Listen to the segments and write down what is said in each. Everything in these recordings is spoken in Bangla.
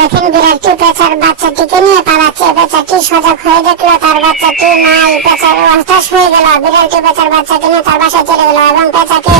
দেখেন বিড়ালটি পেঁচার বাচ্চাটিকে নিয়ে পালাচ্ছে। পেঁচাটি সজাগ হয়ে দেখলো তার বাচ্চাটি নাই। পেঁচার হতাশ হয়ে গেল। বিড়ালটি পেঁচার বাচ্চাকে নিয়ে তার বাসায় চলে গেল এবং পেঁচাকে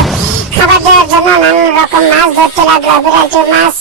খাবার দেওয়ার জন্য নানান রকম মাছ ধরতে লাগলো। বিড়ালটি মাছ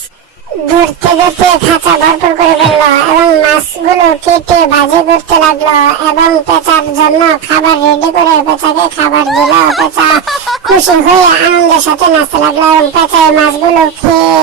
ধরতে ধরতে খাঁচা ভরপুর করে ফেললো এবং মাছগুলো কেটে ভাজি করতে লাগলো এবং পেঁচার জন্য খাবার রেডি করে পেঁচাকে খাবার দিল। পেঁচা খুশি হয়ে আনন্দের সাথে নাচতে লাগলো এবং পেঁচা এই মাছগুলো খেয়ে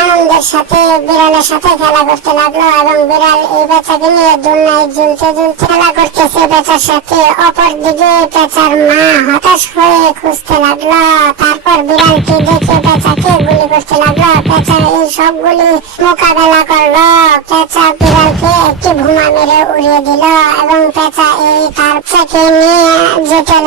আনন্দের সাথে বিড়ালের সাথে খেলা করতে লাগলো এবং বিড়াল এই পেঁচাকে নিয়ে দোলনায় ঝুলতে ঝুলতে খেলা করতেছে পেঁচার সাথে। অপরদিকে পেঁচার মা হতাশ হয়ে খুঁজতে লাগলো। তারপর বিড়ালটি দেখে পেঁচাকে গুলি করতে লাগলো। পেঁচা এই সবগুলি মোকাবেলা করলো। পেঁচা বিড়ালকে একটি বোমা মেরে উড়িয়ে দিল এবং পেঁচা এই তার বাচ্চাকে নিয়ে যেতে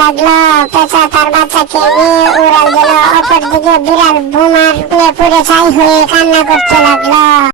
লাগলো। পেঁচা তার বাচ্চাকে নিয়ে উড়াল দিল। অপরদিকে বিড়াল বোমার পুড়ে ছাই হয়ে কান্না করতে লাগলো।